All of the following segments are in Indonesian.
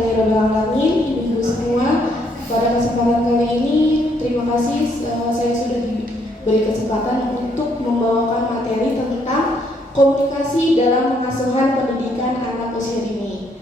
Bismillahirrahmanirrahim. Ibu-ibu semua, pada kesempatan kali ini terima kasih saya sudah diberi kesempatan untuk membawakan materi tentang komunikasi dalam pengasuhan pendidikan anak usia dini.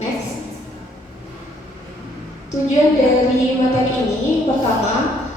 Next. Tujuan dari materi ini pertama,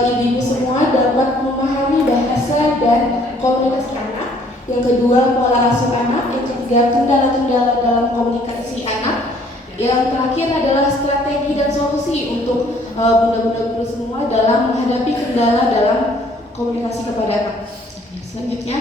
ibu-ibu semua dapat memahami bahasa dan komunikasi anak. Yang kedua, pola asuh anak. Yang ketiga, kendala-kendala dalam komunikasi anak. Yang terakhir adalah strategi dan solusi untuk bunda-bunda guru semua dalam menghadapi kendala dalam komunikasi kepada anak. Selanjutnya,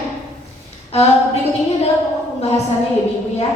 berikut ini adalah pokok pembahasannya ya ibu ya.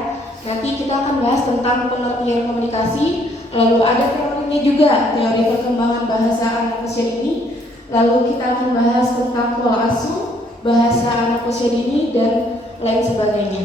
Nanti kita akan bahas tentang pengertian komunikasi. Lalu ada teorinya juga, teori perkembangan bahasa anak usia dini. Lalu kita akan bahas tentang pola asuh, bahasa anak usia dini, dan lain sebagainya.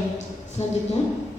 Selanjutnya,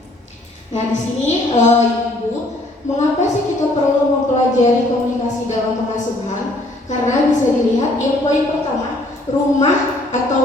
nah di sini ibu, mengapa sih kita perlu mempelajari komunikasi dalam pengasuhan? Karena bisa dilihat yang poin pertama, rumah atau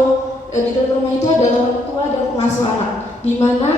di dalam rumah itu adalah orang tua dan pengasuh anak, di mana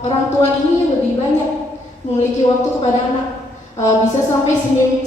orang tua ini yang lebih banyak memiliki waktu kepada anak, bisa sampai 19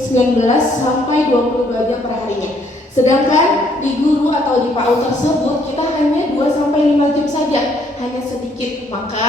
sampai 22 jam per harinya. Sedangkan di guru atau di PAUD tersebut kita hanya 2-5 jam saja, hanya sedikit. Maka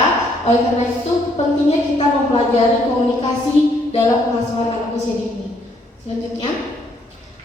oleh karena itu pentingnya kita mempelajari komunikasi dalam pengasuhan anak usia dini. Selanjutnya,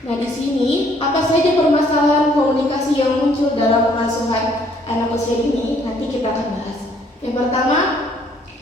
nah di sini apa saja permasalahan komunikasi yang muncul dalam pengasuhan anak usia dini nanti kita akan bahas. Yang pertama,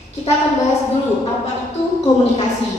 kita akan bahas dulu apa itu komunikasi.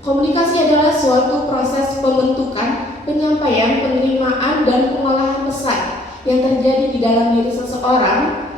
Komunikasi adalah suatu proses pembentukan, penyampaian, penerimaan, dan pengolahan pesan yang terjadi di dalam diri seseorang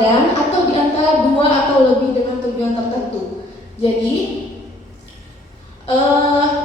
dan atau di antara dua atau lebih dengan tujuan tertentu. Jadi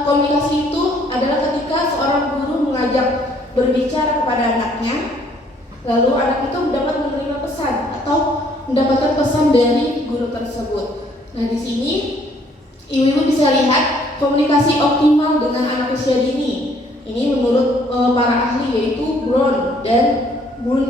komunikasi itu adalah ketika seorang guru mengajak berbicara kepada anaknya, lalu anak itu mendapat menerima pesan atau mendapatkan pesan dari guru tersebut. Nah di sini ibu-ibu bisa lihat komunikasi optimal dengan anak usia dini. Ini menurut para ahli yaitu Brown dan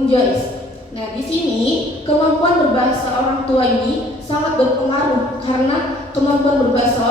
Joyce. Nah, di sini kemampuan berbahasa orang tua ini sangat berpengaruh karena kemampuan berbahasa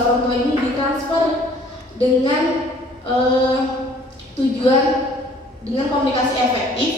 orang tua ini ditransfer dengan tujuan dengan komunikasi efektif,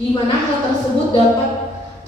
di mana hal tersebut dapat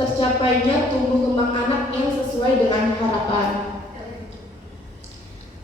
tercapainya tumbuh kembang anak yang sesuai dengan harapan.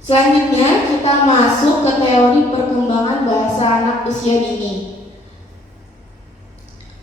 Selanjutnya kita masuk ke teori perkembangan bahasa anak usia dini.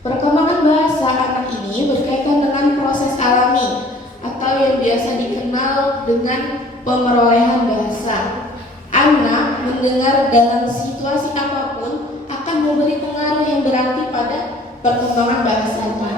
Perkembangan bahasa anak ini berkaitan dengan proses alami atau yang biasa dikenal dengan pemerolehan bahasa. Anak mendengar dalam situasi apapun akan memberi pengaruh yang berarti pada perkembangan bahasanya.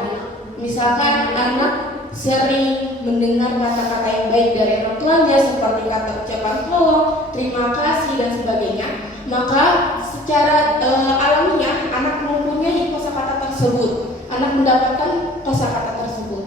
Misalkan anak sering mendengar kata-kata yang baik dari orang tuanya seperti kata ucapan tolong, terima kasih dan sebagainya, maka secara alamiah anak mempunyai kosakata tersebut, anak mendapatkan kosakata tersebut.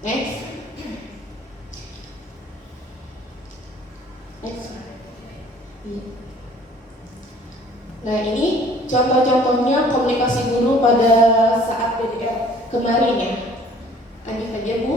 Next. Nah ini contoh-contohnya komunikasi guru pada saat PDR kemarin ya. Lanjut aja Bu.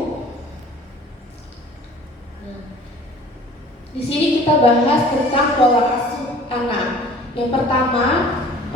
Di sini kita bahas tentang pola asuh anak. Yang pertama,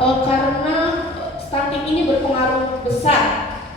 karena stunting ini berpengaruh besar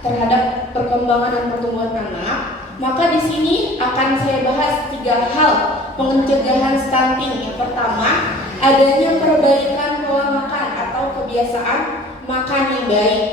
terhadap perkembangan dan pertumbuhan anak, maka di sini akan saya bahas 3 hal pencegahan stunting. Yang pertama, adanya perbaikan pola makan atau kebiasaan makan yang baik.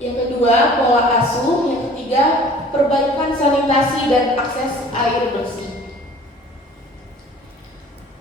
Yang kedua, pola asuh. Yang ketiga, perbaikan sanitasi dan akses air bersih.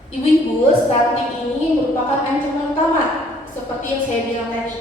Ibu-ibu, stunting ini merupakan ancaman utama seperti yang saya bilang tadi.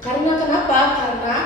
Karena kenapa? Karena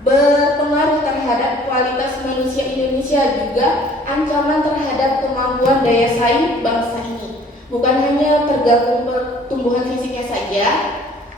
berpengaruh terhadap kualitas manusia Indonesia, juga ancaman terhadap kemampuan daya saing bangsa ini. Bukan hanya terganggu pertumbuhan fisiknya saja,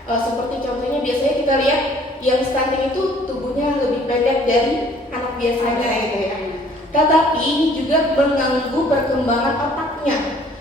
seperti contohnya biasanya kita lihat yang stunting itu tubuhnya lebih pendek dari anak biasanya gitu ya. Tetapi ini juga mengganggu perkembangan otaknya,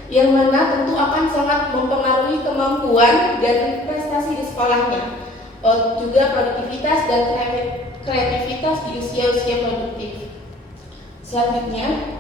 yang mana tentu akan sangat mempengaruhi kemampuan dan prestasi di sekolahnya, juga produktivitas dan kreativitas di usia-usia produktif. Selanjutnya,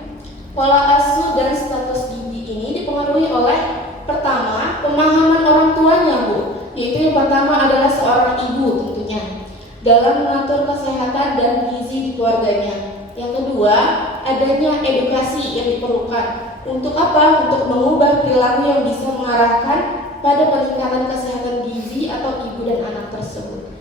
pola asuh dan status gizi ini dipengaruhi oleh pertama, pemahaman orang tuanya, Bu. Yaitu yang pertama adalah seorang ibu tentunya dalam mengatur kesehatan dan gizi di keluarganya. Yang kedua, adanya edukasi yang diperlukan. Untuk apa? Untuk mengubah perilaku yang bisa mengarahkan pada peningkatan kesehatan gizi atau ibu dan anak tersebut.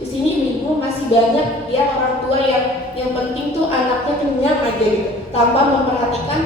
Di sini ibu masih banyak ya orang tua yang penting tuh anaknya kenyang aja gitu, tanpa memperhatikan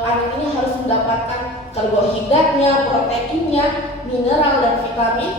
anak ini harus mendapatkan karbohidratnya, proteinnya, mineral dan vitamin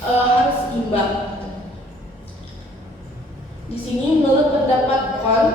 harus seimbang. Di sini menurut pendapat Kohn,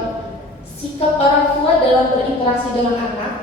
sikap orang tua dalam berinteraksi dengan anak,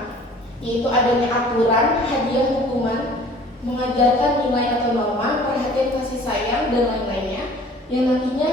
yaitu adanya aturan, hadiah, hukuman, mengajarkan nilai atau norma, perhatian, kasih sayang dan lain-lainnya, yang nantinya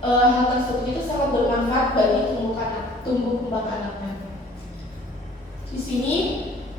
hal tersebut itu sangat bermanfaat bagi tumbuh kembang anaknya. Di sini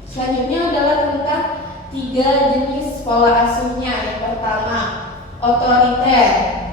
selanjutnya adalah tentang 3 jenis pola asuhnya. Yang pertama, otoriter.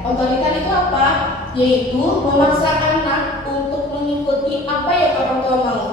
Otoriter itu apa? Yaitu memaksa anak untuk mengikuti apa yang orang tua mau.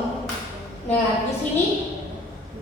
Nah, di sini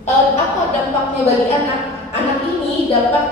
apa dampaknya bagi anak? Anak ini dapat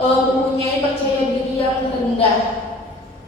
mempunyai percaya diri yang rendah.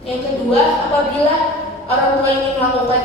Yang kedua, apabila orang tua ini melakukan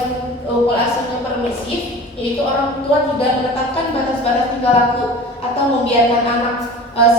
pola asuhnya permisif, yaitu orang tua tidak menetapkan batas-batas tingkah laku atau membiarkan anak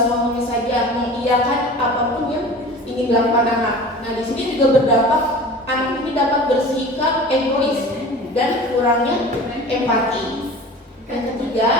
semaunya saja, mengiyakan apapun yang ingin dilakukan anak. Nah, di sini juga berdampak anak ini dapat bersikap egois dan kurangnya empati. Yang ketiga,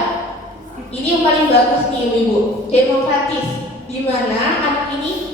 ini yang paling bagus nih Ibu, demokratis, di mana anak ini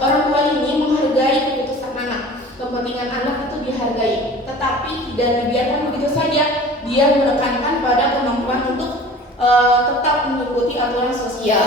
orang tua ini menghargai keputusan anak, kepentingan anak itu dihargai, tetapi tidak dibiarkan begitu saja. Dia menekankan pada kemampuan untuk tetap mengikuti aturan sosial.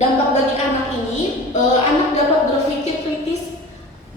Dampak bagi anak ini, anak dapat berpikir kritis,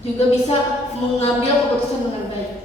juga bisa mengambil keputusan dengan baik.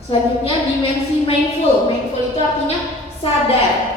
Selanjutnya, dimensi mindful. Mindful itu artinya sadar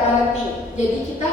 parenting. Jadi kita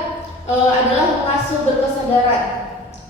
adalah mengasuh berkesadaran.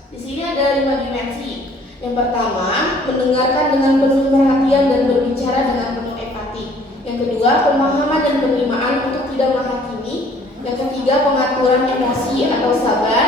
Di sini ada 5 dimensi. Yang pertama, mendengarkan dengan penuh perhatian dan berbicara dengan penuh empati. Yang kedua, pemahaman dan penerimaan untuk tidak menghakimi. Yang ketiga, pengaturan emosi atau sabar.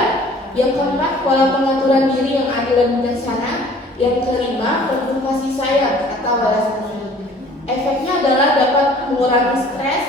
Yang keempat, pola pengaturan diri yang adil dan bijaksana. Yang kelima, penuh kasih sayang atau balas budi. Efeknya adalah dapat mengurangi stres,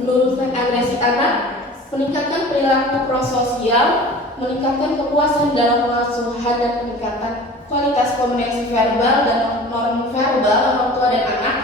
menurunkan agresi anak, meningkatkan perilaku prososial, meningkatkan kepuasan dalam pengasuhan dan peningkatan kualitas komunikasi verbal dan non verbal orang tua dan anak,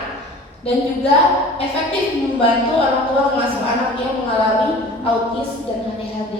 dan juga efektif membantu orang tua mengasuh anak yang mengalami autis dan ADHD.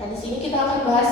Nah, di sini kita akan bahas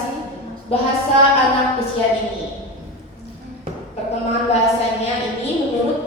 bahasa anak usia dini. Perkembangan bahasanya ini menurut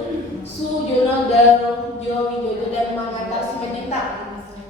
Sujono, Darjo, Wijodo dan Mangantar Simanjuntak.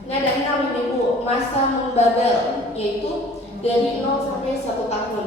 Ini ada 6 ini Bu, masa membabel, yaitu dari 0 sampai 1 tahun.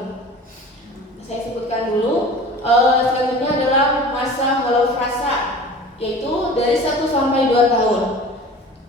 Saya sebutkan dulu. Selanjutnya adalah masa walau frasa, yaitu dari 1 sampai 2 tahun.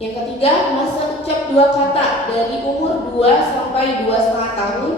Yang ketiga, masa ucap 2 kata dari umur 2 sampai 2,5 tahun.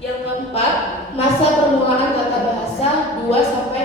Yang keempat, masa permulaan tata bahasa 2 sampai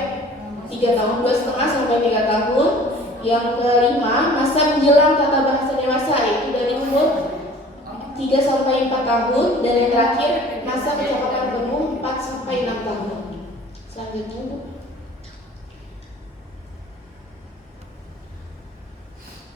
3 tahun, 2,5 sampai 3 tahun. Yang kelima, masa menjelang tata bahasa dewasa, yaitu dari umur 3 sampai 4 tahun. Dan yang terakhir, masa percakapan penuh 4 sampai 6 tahun. Selanjutnya Bu.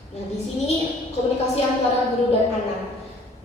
Nah, di sini komunikasi antara guru dan anak.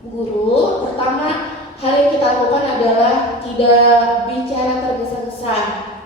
Guru, pertama, hal yang kita lakukan adalah tidak bicara tergesa-gesa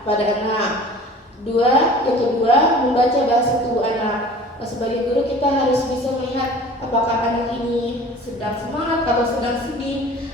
pada anak. Yang kedua, membaca bahasa tubuh anak. Nah, sebagai guru kita harus bisa melihat apakah anak ini sedang semangat atau sedang sedih.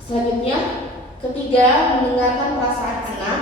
Selanjutnya, ketiga, mendengarkan perasaan anak.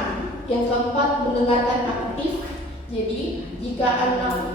Yang keempat, mendengarkan aktif. Jadi, jika anak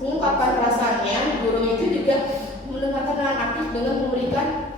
mengungkapkan perasaannya, guru itu juga mendengarkan dengan aktif dengan memberikan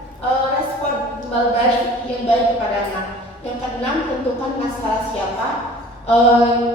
respon timbal balik yang baik kepada anak. Yang keenam, tentukan masalah siapa.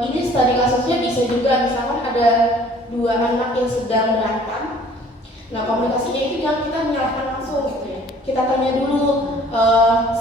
Ini studi kasusnya bisa juga misalkan ada 2 anak yang sedang berantem. Nah, komunikasinya itu jangan kita menyalahkan langsung gitu ya. kita tanya dulu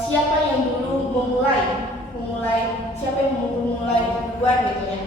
siapa yang dulu memulai siapa yang memulai duluan gitu ya.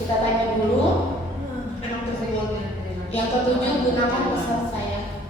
Kita tanya dulu. Yang ketujuh, gunakan pesan saya.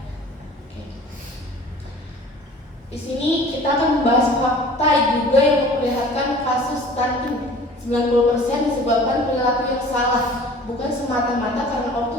Di sini kita akan membahas fakta juga yang memperlihatkan kasus stunting 90% disebabkan perilaku yang salah, bukan semata-mata karena orang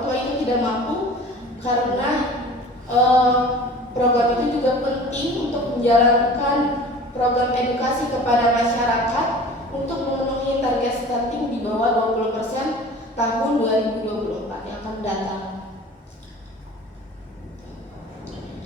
tua itu tidak mampu, karena program itu juga penting untuk menjalankan program edukasi kepada masyarakat untuk memenuhi target stunting di bawah 20% tahun 2024 yang akan datang.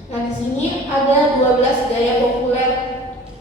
Nah, di sini ada 12 gaya populer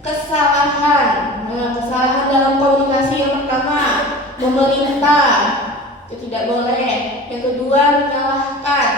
kesalahan. Nah, kesalahan dalam komunikasi yang pertama, memerintah, itu tidak boleh. Yang kedua, menyalahkan.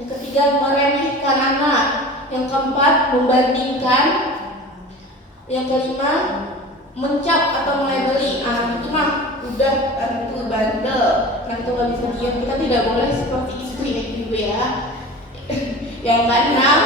Yang ketiga, meremehkan anak. Yang keempat, membandingkan. Yang kelima, mencap atau melabeli. Itu mah udah itu bandel, itu nggak bisa diam. Kita tidak boleh seperti itu ya ibu ya. Yang keenam,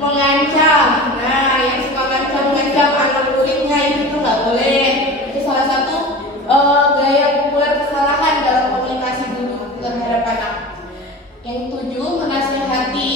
mengancam. Nah, yang suka mengancam anak muridnya itu nggak boleh. Itu salah satu gaya populer kesalahan dalam komunikasi dulu terhadap anak. Yang tujuh, menasihati.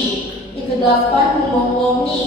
Yang kedelapan, membohongi.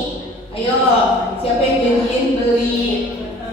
Ayo, siapa yang janjiin beli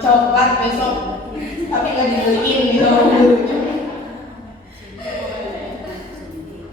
coklat besok tapi nggak dibeliin gitu.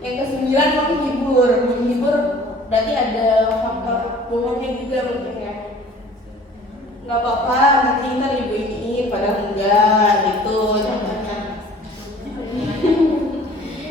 Yang kesembilan, menghibur berarti ada faktor bohongnya juga mungkin ya. Nggak apa-apa, nanti ntar ibu ini padahal enggak gitu contohnya.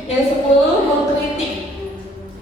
Yang 10,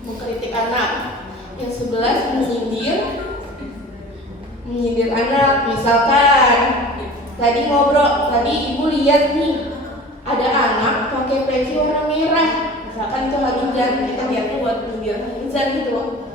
mengkritik anak. Yang 11, menyindir anak. Misalkan tadi ibu lihat nih ada anak pakai peci warna merah, misalkan itu Hamizan, kita lihatnya buat menyindir Hamizan gitu.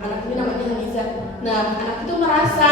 Anak ini namanya Hamizan. Nah, anak itu merasa,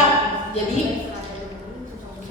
jadi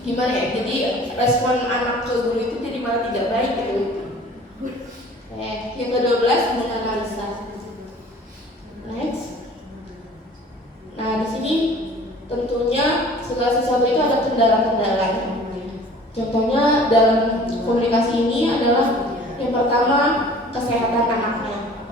gimana ya? Jadi respon anak ke guru itu jadi malah tidak baik gitu. Yang ke-12, menganalisa. Next. Nah, di sini tentunya segala sesuatu itu ada kendala-kendala. Contohnya dalam komunikasi ini adalah yang pertama, kesehatan anaknya.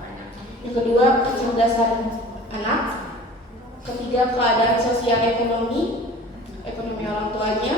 Yang kedua, kecerdasan anak. Ketiga, keadaan sosial ekonomi orang tuanya.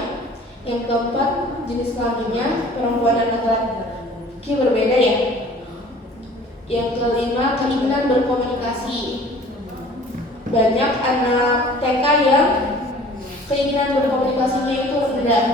Yang keempat, jenis kelaminnya, perempuan dan laki-laki berbeda ya. Yang kelima, keinginan berkomunikasi. Banyak anak TK yang keinginan berkomunikasinya itu rendah,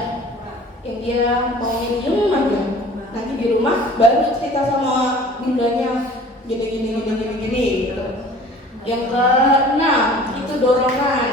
yang dia maunya diem aja. Nanti di rumah baru cerita sama bundanya gini gitu. Yang keenam, itu dorongan.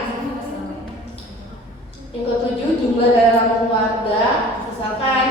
Yang ketujuh, jumlah dalam keluarga. Misalkan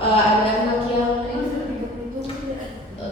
ada anak yang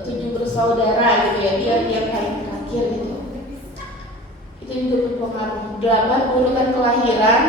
7 bersaudara gitu ya, dia yang paling terakhir gitu. Itu juga berpengaruh. 8, urutan kelahiran.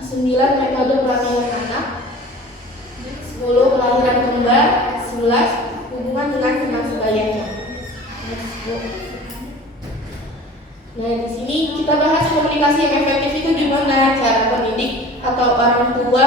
9, metode pelatihan anak. 10, kelahiran kembar. 11, hubungan dengan teman sebayanya. Nah, di sini kita bahas komunikasi yang efektif itu gimana cara pendidik atau orang tua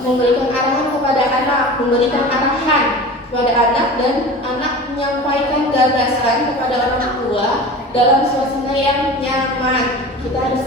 memberikan arahan kepada anak, memberikan arahan kepada anak, dan anak menyampaikan gagasan kepada orang tua dalam suasana yang nyaman. Kita harus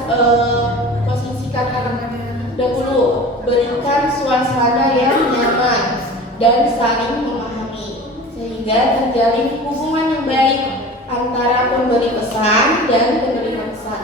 posisikan anak dahulu, berikan suasana yang nyaman dan saling memahami sehingga terjalin hubungan yang baik antara pemberi pesan dan penerima pesan.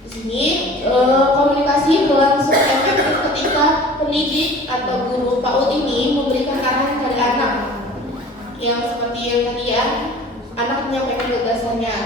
Di sini komunikasi berlangsung efektif ketika pendidik atau guru PAUD ini memberikan arahan kepada anak yang seperti yang tadi ya, anak menyampaikan gagasannya.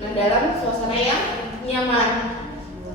Nah, dalam suasana yang nyaman.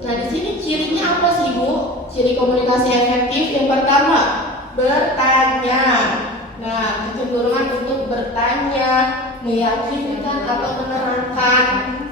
Nah, di sini cirinya apa sih Bu? Ciri komunikasi efektif yang pertama, bertanya. Nah, kecenderungan untuk bertanya, meyakinkan atau menerangkan,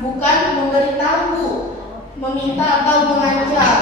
bukan memberitahu, meminta atau mengancam.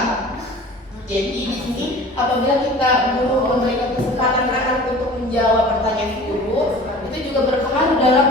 Jadi di sini apabila kita guru memberikan kesempatan anak untuk menjawab pertanyaan guru, itu juga berpengaruh dalam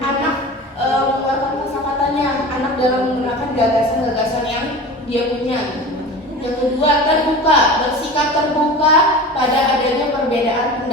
anak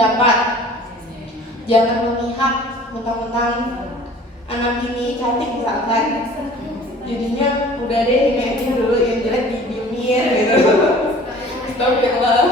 pendapat. Jangan memihak mentang-mentang anak ini cantik misalkan, jadinya udah deh dikaitin dulu yang jelek didiemin gitu. Astagfirullah.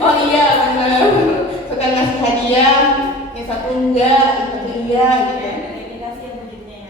Oh iya benar, suka ngasih hadiah, yang satu enggak, yang satu iya gitu.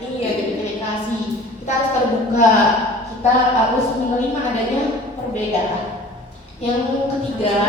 Iya, dedikasi. Kita harus terbuka, kita harus menerima adanya perbedaan. Yang ketiga,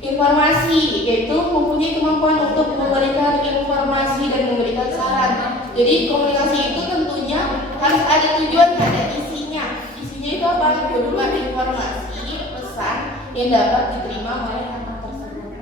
informasi, yaitu mempunyai kemampuan untuk memberikan informasi dan memberikan saran. Jadi komunikasi itu tentunya harus ada tujuan, ada isinya. Isinya itu apa? Berupa informasi, pesan yang dapat diterima oleh anak tersebut.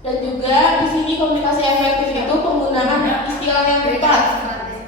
Dan juga di sini komunikasi efektif itu penggunaan istilah yang tepat.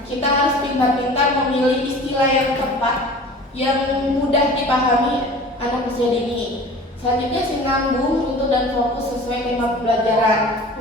Kita harus pintar-pintar memilih istilah yang tepat, yang mudah dipahami anak usia dini. Selanjutnya sinambung, runtuh dan fokus sesuai tema pembelajaran.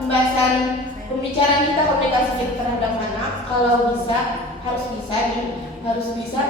Pembicaraan kita, komunikasi kita terhadap anak, kalau bisa harus bisa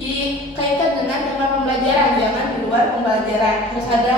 dikaitkan dengan tema pembelajaran, jangan di luar pembelajaran. Harus ada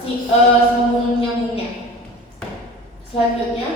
sambung-nyambungnya. Selanjutnya,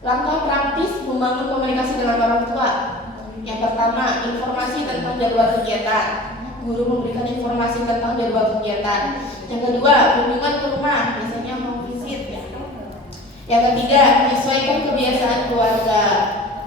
langkah praktis membangun komunikasi dengan orang tua. Yang pertama, informasi tentang jadwal kegiatan. Guru memberikan informasi tentang jadwal kegiatan. Yang kedua, kunjungan ke rumah, biasanya mau visit ya. Yang ketiga, menyesuaikan kebiasaan keluarga.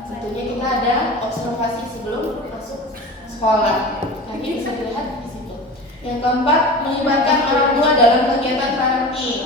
Tentunya kita ada observasi sebelum masuk sekolah. Tadi bisa dilihat di situ. Yang keempat, melibatkan orang tua dalam kegiatan parenting.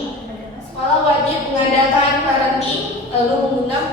Sekolah wajib mengadakan parenting, lalu mengundang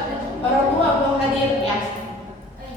orang tua untuk hadir ya.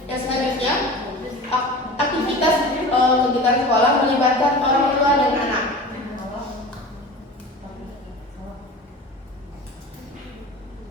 Yang selanjutnya, aktivitas kegiatan sekolah melibatkan orang tua dan anak.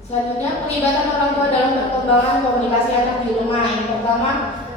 Selanjutnya, pelibatan orang tua dalam perkembangan komunikasi anak di rumah. Yang pertama,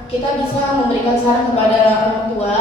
kita bisa memberikan saran kepada orang tua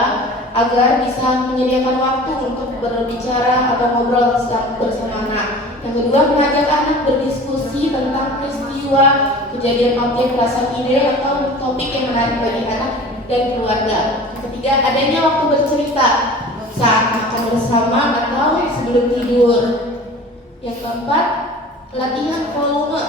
agar bisa menyediakan waktu untuk berbicara atau ngobrol bersama anak. Yang kedua, mengajak anak berdiskusi tentang peristiwa, kejadian, objek, perasaan, ide atau topik yang menarik bagi anak dan keluarga. Yang ketiga, adanya waktu bercerita saat makan bersama atau sebelum tidur. Yang keempat, latihan volume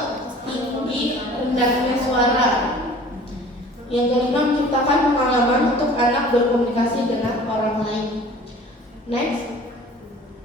tinggi rendahnya suara. Yang kelima, menciptakan pengalaman untuk anak berkomunikasi dengan orang lain. Next,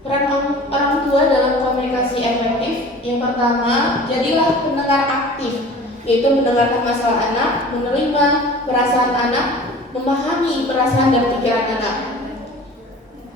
peran orang tua dalam komunikasi efektif. Yang pertama, jadilah pendengar aktif, yaitu mendengarkan masalah anak, menerima perasaan anak, memahami perasaan dan pikiran anak.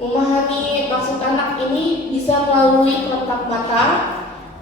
Memahami maksud anak ini bisa melalui kontak mata,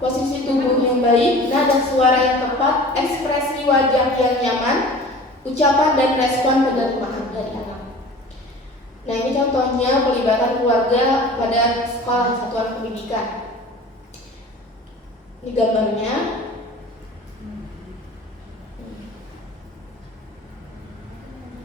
posisi tubuh yang baik, nada suara yang tepat, ekspresi wajah yang nyaman, ucapan dan respon penerimaan dari anak. Nah, ini contohnya pelibatan keluarga pada sekolah satuan pendidikan. Ini gambarnya.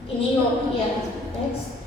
Ini ya, next.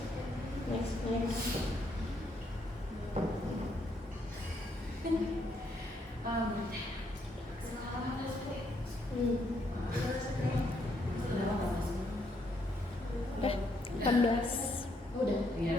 Udah 18. Udah. Iya.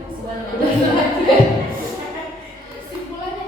Simpulannya.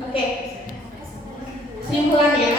Oke. Simpulannya.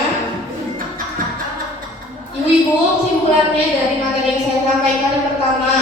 Ibu-ibu, simpulannya dari materi yang saya sampaikan yang pertama,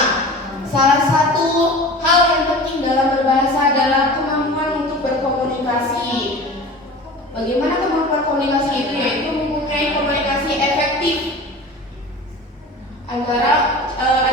salah satu hal yang penting dalam berbahasa adalah kemampuan untuk berkomunikasi. Bagaimana kemampuan komunikasi itu? Yaitu mempunyai komunikasi efektif.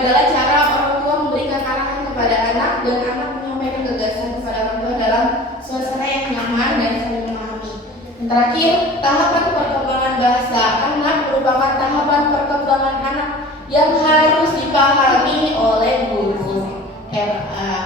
Adalah cara orang tua memberikan arahan kepada anak dan anak menyampaikan gagasan kepada orang tua dalam suasana yang nyaman dan saling memahami. Yang terakhir, tahapan perkembangan bahasa anak merupakan tahapan perkembangan anak yang harus dipahami oleh guru RA.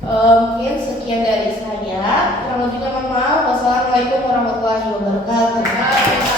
Mungkin sekian dari saya. Kurang lebihnya mohon maaf. Wassalamualaikum warahmatullahi wabarakatuh.